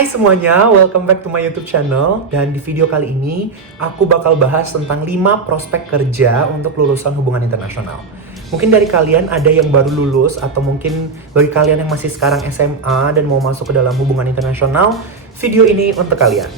Hai semuanya, welcome back to my YouTube channel. Dan di video kali ini, aku bakal bahas tentang 5 prospek kerja untuk lulusan hubungan internasional. Mungkin dari kalian ada yang baru lulus, atau mungkin bagi kalian yang masih sekarang SMA dan mau masuk ke dalam hubungan internasional, video ini untuk kalian.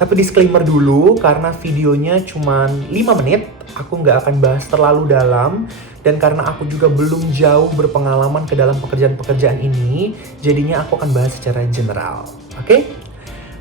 Tapi disclaimer dulu, karena videonya cuma 5 menit, aku nggak akan bahas terlalu dalam. Dan karena aku juga belum jauh berpengalaman ke dalam pekerjaan-pekerjaan ini, jadinya aku akan bahas secara general. Oke?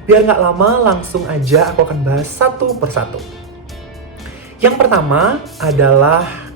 Biar nggak lama, langsung aja aku akan bahas satu persatu. Yang pertama adalah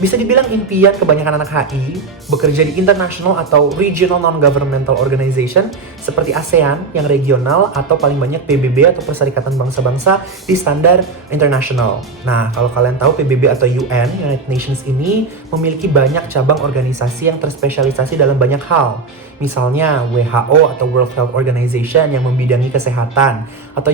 bisa dibilang impian kebanyakan anak HI bekerja di international atau regional non-governmental organization seperti ASEAN yang regional atau paling banyak PBB atau Perserikatan Bangsa-Bangsa di standar internasional. Nah, kalau kalian tahu PBB atau UN, United Nations ini memiliki banyak cabang organisasi yang terspesialisasi dalam banyak hal. Misalnya WHO atau World Health Organization yang membidangi kesehatan, atau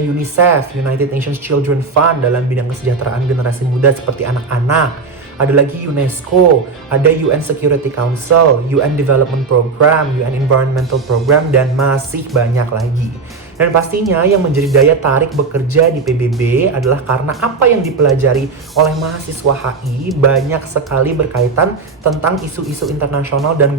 UNICEF, United Nations Children Fund dalam bidang kesejahteraan generasi muda seperti anak-anak. Ada lagi UNESCO, ada UN Security Council, UN Development Program, UN Environmental Program, dan masih banyak lagi. Dan pastinya yang menjadi daya tarik bekerja di PBB adalah karena apa yang dipelajari oleh mahasiswa HI banyak sekali berkaitan tentang isu-isu internasional dan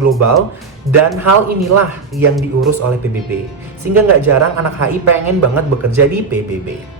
global, dan hal inilah yang diurus oleh PBB. Sehingga nggak jarang anak HI pengen banget bekerja di PBB.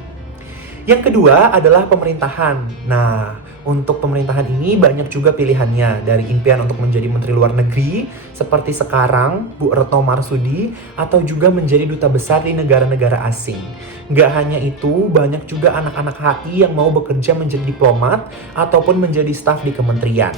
Yang kedua adalah pemerintahan. Nah, untuk pemerintahan ini banyak juga pilihannya, dari impian untuk menjadi Menteri Luar Negeri seperti sekarang Bu Retno Marsudi, atau juga menjadi duta besar di negara-negara asing. Gak hanya itu, banyak juga anak-anak HI yang mau bekerja menjadi diplomat ataupun menjadi staf di kementerian.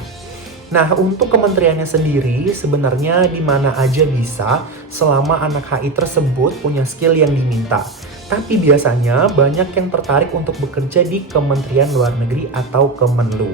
Nah, untuk kementeriannya sendiri sebenarnya di mana aja bisa selama anak HI tersebut punya skill yang diminta. Tapi biasanya banyak yang tertarik untuk bekerja di Kementerian Luar Negeri atau Kemenlu.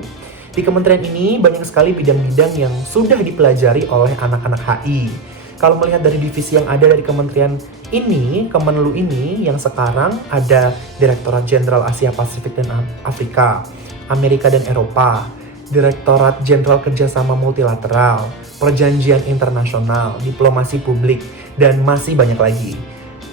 Di kementerian ini banyak sekali bidang-bidang yang sudah dipelajari oleh anak-anak HI. Kalau melihat dari divisi yang ada dari kementerian ini, Kemenlu ini, yang sekarang ada Direktorat Jenderal Asia Pasifik dan Afrika, Amerika dan Eropa, Direktorat Jenderal Kerjasama Multilateral, Perjanjian Internasional, Diplomasi Publik, dan masih banyak lagi.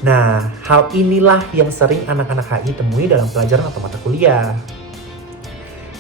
Nah, hal inilah yang sering anak-anak HI temui dalam pelajaran atau mata kuliah.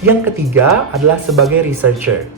Yang ketiga adalah sebagai researcher.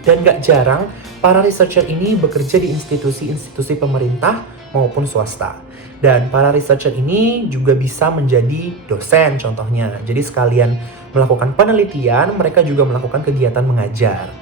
Dan gak jarang, para researcher ini bekerja di institusi-institusi pemerintah maupun swasta. Dan para researcher ini juga bisa menjadi dosen contohnya. Jadi sekalian melakukan penelitian, mereka juga melakukan kegiatan mengajar.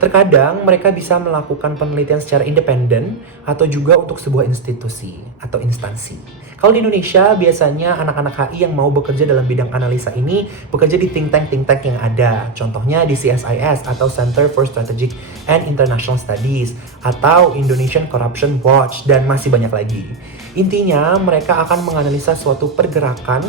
Terkadang mereka bisa melakukan penelitian secara independen atau juga untuk sebuah institusi atau instansi. Kalau di Indonesia biasanya anak-anak HI yang mau bekerja dalam bidang analisa ini bekerja di think tank yang ada. Contohnya di CSIS atau Center for Strategic and International Studies atau Indonesian Corruption Watch, dan masih banyak lagi. Intinya mereka akan menganalisa suatu pergerakan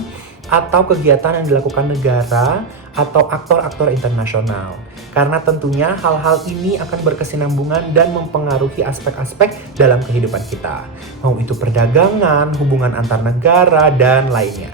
atau kegiatan yang dilakukan negara atau aktor-aktor internasional. Karena tentunya hal-hal ini akan berkesinambungan dan mempengaruhi aspek-aspek dalam kehidupan kita. Mau itu perdagangan, hubungan antar negara, dan lainnya.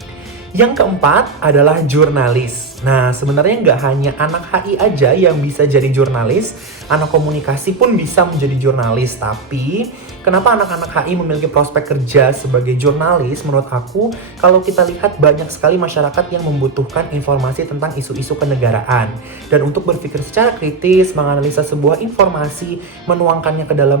Yang keempat adalah jurnalis. Nah, sebenarnya nggak hanya anak HI aja yang bisa jadi jurnalis, anak komunikasi pun bisa menjadi jurnalis. Tapi, kenapa anak-anak HI memiliki prospek kerja sebagai jurnalis? Menurut aku, kalau kita lihat banyak sekali masyarakat yang membutuhkan informasi tentang isu-isu kenegaraan. Dan untuk berpikir secara kritis, menganalisa sebuah informasi, menuangkannya ke dalam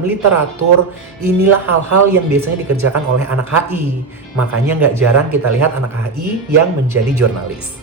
literatur, inilah hal-hal yang biasanya dikerjakan oleh anak HI. Makanya nggak jarang kita lihat anak HI yang menjadi jurnalis.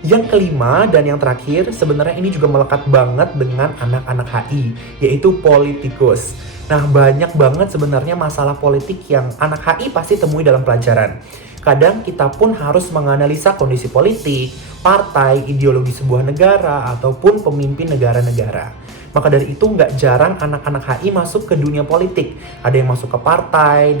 Yang kelima dan yang terakhir, sebenarnya ini juga melekat banget dengan anak-anak HI, yaitu politikus. Nah, banyak banget sebenarnya masalah politik yang anak HI pasti temui dalam pelajaran. Kadang kita pun harus menganalisa kondisi politik, partai, ideologi sebuah negara, ataupun pemimpin negara-negara. Maka dari itu nggak jarang anak-anak HI masuk ke dunia politik. Ada yang masuk ke partai,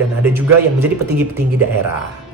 dan ada juga yang menjadi petinggi-petinggi daerah.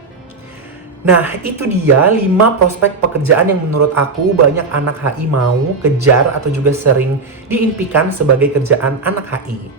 Nah, itu dia 5 prospek pekerjaan yang menurut aku banyak anak HI mau kejar atau juga sering diimpikan sebagai kerjaan anak HI.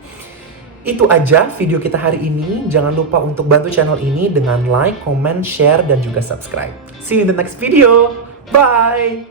Itu aja video kita hari ini. Jangan lupa untuk bantu channel ini dengan like, comment, share, dan juga subscribe. See you in the next video. Bye!